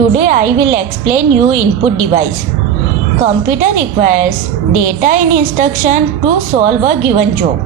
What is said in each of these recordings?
Today I will explain you input device. Computer requires data and instruction to solve a given job.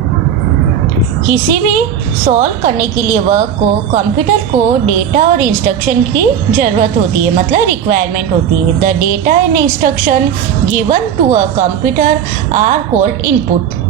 किसी भी solve करने के लिए work को computer को डेटा और इंस्ट्रक्शन की ज़रूरत होती है, मतलब रिक्वायरमेंट होती है. The data and instruction given to a computer are called input.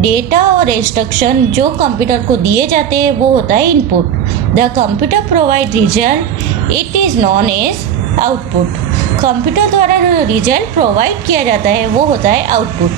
Data और इंस्ट्रक्शन जो कंप्यूटर को दिए जाते हैं वो होता है input. The computer provide result, it is known as output. Computer द्वारा जो रिजल्ट प्रोवाइड किया जाता है वो होता है output.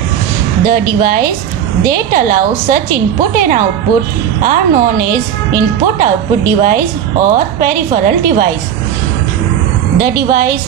The device that allow such input and output are known as input output device or peripheral device. The device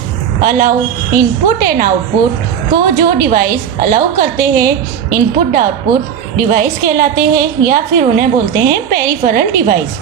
allow input and output को जो डिवाइस अलाउ करते हैं इनपुट आउटपुट डिवाइस कहलाते हैं या फिर उन्हें बोलते हैं पेरिफेरल डिवाइस.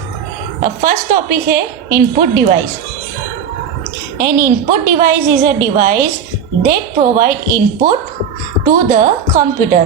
अब फर्स्ट टॉपिक है input device. An input device is a device that provide input to the computer.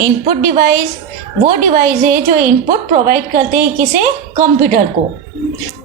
Input device वो डिवाइस है जो इनपुट प्रोवाइड करते हैं किसे, कंप्यूटर को.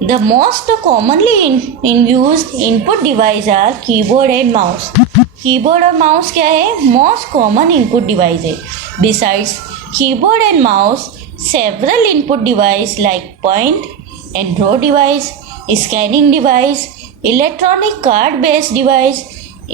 The most commonly in use input device are keyboard and mouse. Keyboard और mouse क्या है, मोस्ट कॉमन इनपुट डिवाइस है. Besides keyboard and mouse several input device like point and draw device, scanning device, electronic card based device,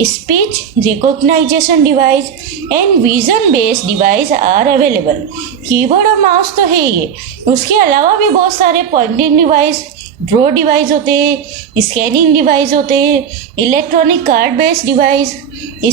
speech recognition device and vision based device are available. Keyboard और mouse तो है ये, उसके अलावा भी बहुत सारे पॉइंटिंग डिवाइस, ड्रॉ डिवाइस होते हैं, स्कैनिंग डिवाइस होते हैं, electronic card based device,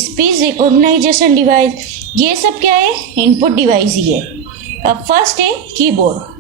speech recognition device, ये सब क्या है, इनपुट डिवाइस ही है. अब फर्स्ट है keyboard.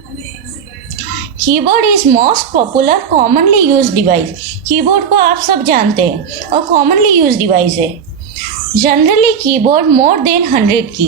Keyboard is most popular commonly use device. Keyboard को आप सब जानते हैं और कॉमनली यूज डिवाइस है. Generally keyboard more than 100 key.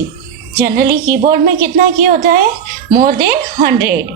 Generally keyboard में कितना की होता है, more than 100.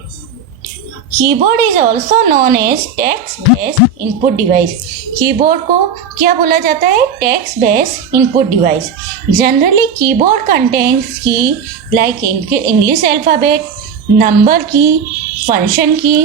Keyboard is also known as text based input device. Keyboard को क्या बोला जाता है, text based input device. Generally keyboard contains key like English alphabet, number key, function key,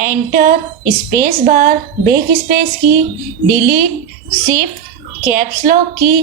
enter, space bar, back space की, delete, shift, caps lock की,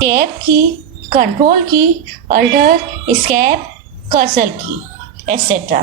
tab की, control की, alter, escape, cursor की, एट्सेट्रा.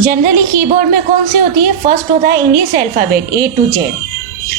जनरली कीबोर्ड में कौन सी होती है, first होता है English alphabet A to Z,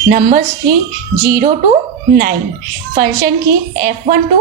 numbers की 0 to 9, फंक्शन की F1 to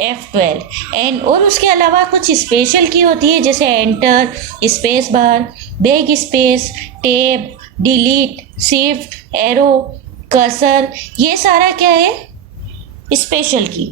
F12 एंड और उसके अलावा कुछ स्पेशल की होती है जैसे enter, space bar, back space, tab, delete, shift, arrow, cursor, ये सारा क्या है, स्पेशल की.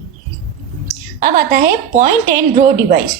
अब आता है point and draw device.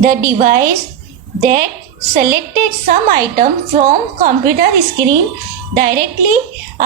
The device that selected some item from computer screen directly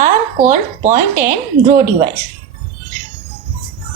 are called point and draw device.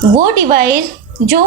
वो device जो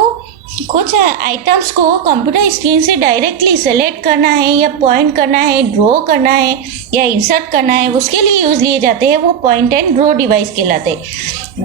कुछ आइटम्स को कंप्यूटर स्क्रीन से डायरेक्टली सेलेक्ट करना है या पॉइंट करना है, ड्रॉ करना है या इंसर्ट करना है, उसके लिए यूज़ लिए जाते हैं, वो पॉइंट एंड ड्रॉ डिवाइस कहलाते हैं.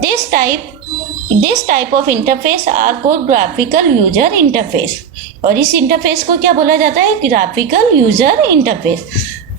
This type of interface are called graphical user interface. और इस इंटरफेस को क्या बोला जाता है, graphical user interface.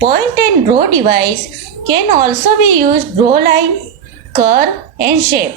Point and draw device can also be use draw line, curve and shape.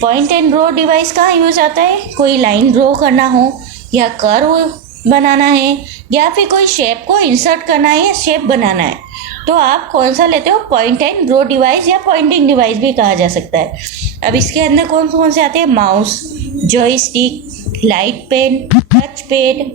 Point and draw device कहाँ यूज आता है, कोई लाइन ड्रॉ करना हो या कर्व बनाना है या फिर कोई शेप को इंसर्ट करना है या शेप बनाना है, तो आप कौन सा लेते हो, पॉइंट एंड ड्रॉ डिवाइस या पॉइंटिंग डिवाइस भी कहा जा सकता है. अब इसके अंदर कौन कौन से आते हैं, mouse, joystick, light pen, touch pad,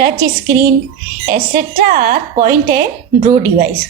touch screen, etcetera are point and draw device.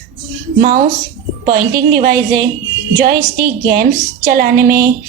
Mouse pointing device है, जॉयस्टिक गेम्स चलाने में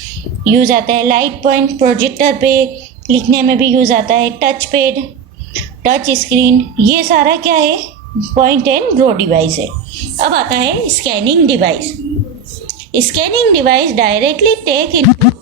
यूज़ आता है, लाइट पॉइंट प्रोजेक्टर पे लिखने में भी यूज़ आता है, टच पैड, टच स्क्रीन, ये सारा क्या है, पॉइंट एंड ड्रॉ डिवाइस है. अब आता है scanning device. Scanning device directly take input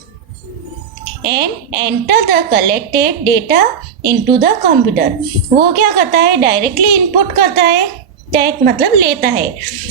and enter the collected data into the computer. वो क्या करता है, डायरेक्टली इनपुट करता है, टेक मतलब लेता है,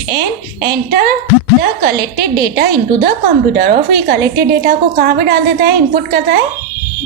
and enter the collected data into the computer, और फिर कलेक्टेड डेटा को कहाँ पे डाल देता है, इनपुट करता है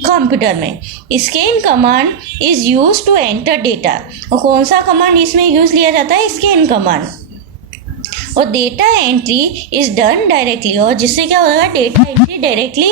कंप्यूटर में. Scan command is use to enter data. और कौन सा कमांड इसमें यूज लिया जाता है, स्कैन कमांड. और data entry is done directly, और जिससे क्या होगा, डेटा एंट्री डायरेक्टली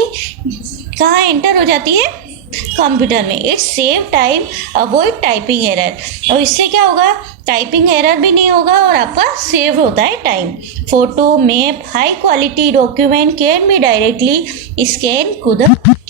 कहाँ एंटर हो जाती है, कंप्यूटर में। It's save time, avoid typing error, और इससे क्या होगा, टाइपिंग एरर भी नहीं होगा और आपका सेव होता है time. Photo, map, high quality document can be directly scan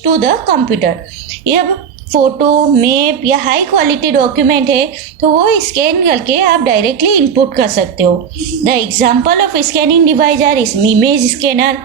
to the computer. जब फ़ोटो, मैप या हाई क्वालिटी डॉक्यूमेंट है तो वो स्कैन करके आप डायरेक्टली इनपुट कर सकते हो। The example of scanning device are image scanner,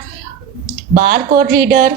bar code reader,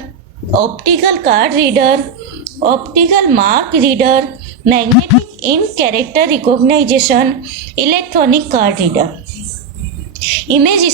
optical card reader, optical mark reader, magnetic ink character recognition, electronic card reader. Image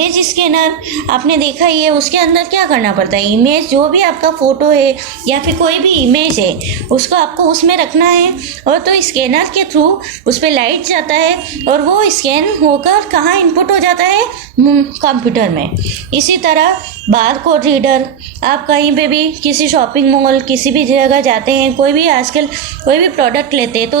scanner आपने देखा ही है, उसके अंदर क्या करना पड़ता है, इमेज जो भी आपका फ़ोटो है या फिर कोई भी इमेज है उसको आपको उसमें रखना है, और तो स्कैनर के थ्रू उस पर लाइट जाता है और वो स्कैन होकर कहाँ इनपुट हो जाता है, कंप्यूटर में। इसी तरह बार कोड रीडर, आप कहीं पे भी किसी शॉपिंग मॉल किसी भी जगह जाते हैं, कोई भी आजकल कोई भी प्रोडक्ट लेते हैं तो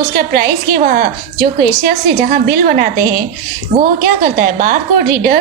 उसका प्राइस के वहाँ जो कैशियर से जहाँ बिल बनाते हैं वो क्या करता है, बार कोड रीडर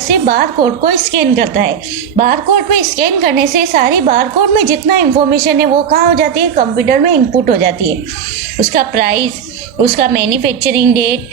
से बार कोड को स्कैन करता है। बार कोड पे स्कैन करने से सारी बार कोड में जितना इंफॉर्मेशन है वो कहाँ हो जाती है, कंप्यूटर में इनपुट हो जाती है। उसका प्राइस, उसका मैन्युफैक्चरिंग डेट।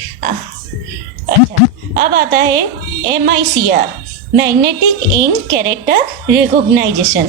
अच्छा, अब आता है MICR, magnetic ink character recognition.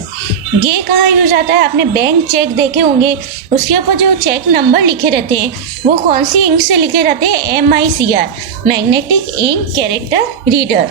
ये कहाँ यूज आता है, आपने बैंक चेक देखे होंगे, उसके ऊपर जो चेक नंबर लिखे रहते हैं वो कौन सी इंक से लिखे रहते हैं, MICR, magnetic ink character reader,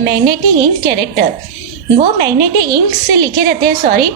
magnetic ink character, वो मैग्नेटिक इंक से लिखे रहते हैं, सॉरी।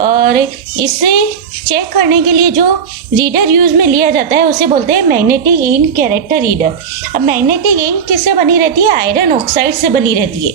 और इससे चेक करने के लिए जो रीडर यूज़ में लिया जाता है उसे बोलते हैं मैग्नेटिक इंक कैरेक्टर रीडर। अब मैग्नेटिक इंक किससे बनी रहती है, आयरन ऑक्साइड से बनी रहती है,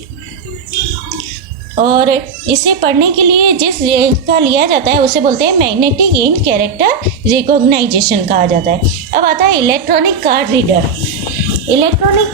और इसे पढ़ने के लिए जिस का लिया जाता है उसे बोलते हैं मैग्नेटिक इंक कैरेक्टर रिकॉग्नाइजेशन कहा जाता है। अब आता है electronic card reader. Electronic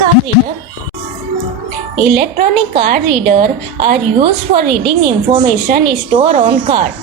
card reader are use for reading information store on card.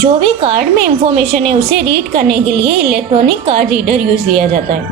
जो भी कार्ड में इंफॉर्मेशन है उसे रीड करने के लिए इलेक्ट्रॉनिक कार्ड रीडर यूज लिया जाता है।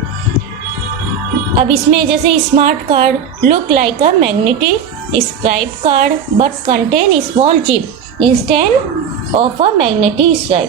अब इसमें जैसे smart card look like a magnetic scribe card but contain small chip instead of a magnetic scribe.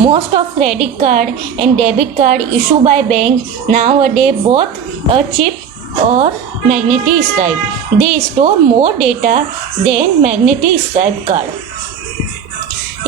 Most of credit card and debit card issue by bank nowadays both a chip or magnetic stripe. They store more data than magnetic stripe card.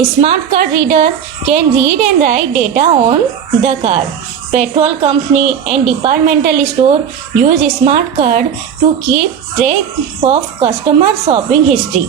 Smart card reader can read and write data on the card. Petrol company and departmental store use smart card to keep track of customer shopping history.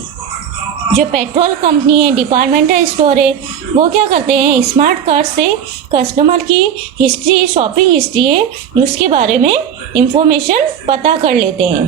जो petrol company है, departmental store है, वो क्या करते हैं, smart card से customer की history, shopping history है उसके बारे में इंफॉर्मेशन पता कर लेते हैं।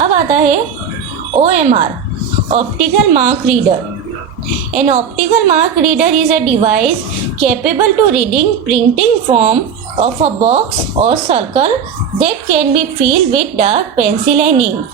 अब आता है OMR, optical mark reader. An optical mark reader is a device capable to reading printing form of a box और circle that can be filled with dark pencil and ink.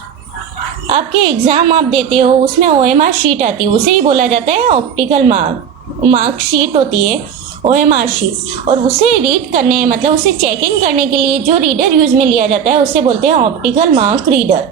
आपके एग्ज़ाम आप देते हो उसमें OMR शीट आती है, उसे ही बोला जाता है ऑप्टिकल मार्क शीट होती है, OMR शीट। और उसे रीड करने मतलब उसे चेकिंग करने के लिए जो रीडर यूज़ में लिया जाता है उसे बोलते हैं ऑप्टिकल मार्क रीडर।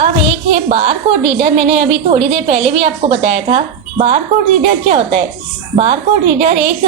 अब एक है बार कोड रीडर, मैंने अभी थोड़ी देर पहले भी आपको बताया था। बार कोड रीडर क्या होता है, बार कोड रीडर एक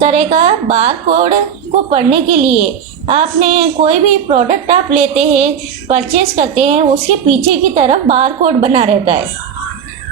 तरह का बार कोड को पढ़ने के लिए आपने कोई भी प्रोडक्ट आप लेते हैं, परचेस करते हैं, उसके पीछे की तरफ बार कोड बना रहता है,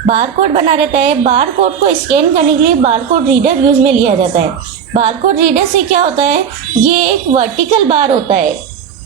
बार कोड बना रहता है। बार कोड को स्कैन करने के लिए बार कोड रीडर यूज़ में लिया जाता है। बार कोड रीडर से क्या होता है, ये एक वर्टिकल बार होता है,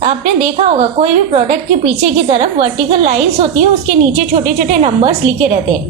आपने देखा होगा कोई भी प्रोडक्ट के पीछे की तरफ वर्टिकल लाइंस होती है, उसके नीचे छोटे छोटे नंबर्स लिखे रहते हैं।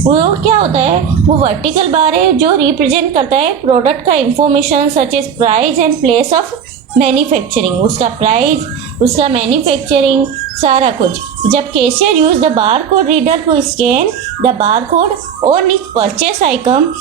वो क्या होता है, वो वर्टिकल बार है जो रिप्रेजेंट करता है प्रोडक्ट का information such as price and place of manufacturing, उसका प्राइस, उसका मैन्युफैक्चरिंग, सारा कुछ। जब cashier use the bar code reader to scan the bar code on each purchase item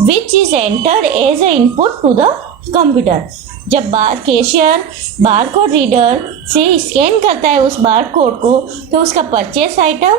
which is entered as a input to the computer. जब cashier bar code reader से scan करता है उस bar code को, तो उसका purchase item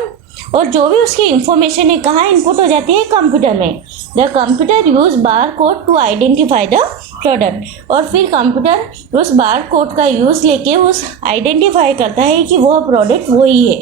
और जो भी उसकी इंफॉर्मेशन है कहाँ इनपुट हो जाती है, कंप्यूटर में। The computer use bar code to identify the product, और फिर कंप्यूटर उस बार कोड का यूज़ लेके उस आइडेंटिफाई करता है कि वह प्रोडक्ट वही है,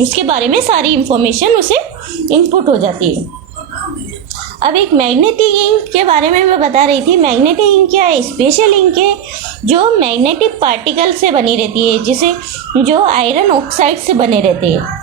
उसके बारे में सारी इंफॉर्मेशन उसे इनपुट हो जाती है। अब एक मैग्नेटिक इंक के बारे में मैं बता रही थी। मैग्नेटिक इंक क्या है? स्पेशल इंक है जो मैग्नेटिक पार्टिकल से बनी रहती है, जिसे जो आयरन ऑक्साइड से बने रहते हैं।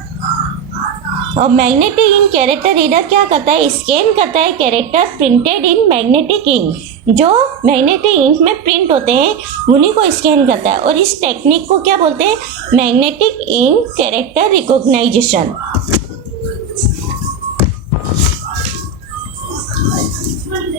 और मैग्नेटिक इंक कैरेक्टर रीडर क्या करता है? स्कैन करता है character printed in magnetic ink, जो मैग्नेटिक इंक में प्रिंट होते हैं उन्हीं को स्कैन करता है। और इस टेक्निक को क्या बोलते हैं? Magnetic ink character recognition.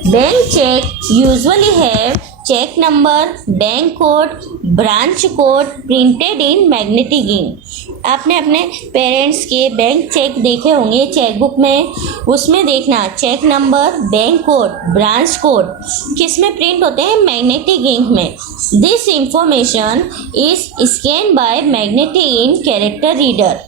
Bank cheque usually have cheque number, bank code, branch code printed in magnetic ink. आपने अपने पेरेंट्स के बैंक चेक देखे होंगे चेक बुक में, उसमें देखना cheque number, bank code, branch code किस में प्रिंट होते हैं? मैग्नेटिक इंक में। This information is scan by magnetic ink character reader,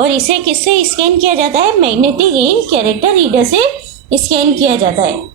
और इसे किससे स्कैन किया जाता है? मैग्नेटिक इंक कैरेक्टर रीडर से स्कैन किया जाता है।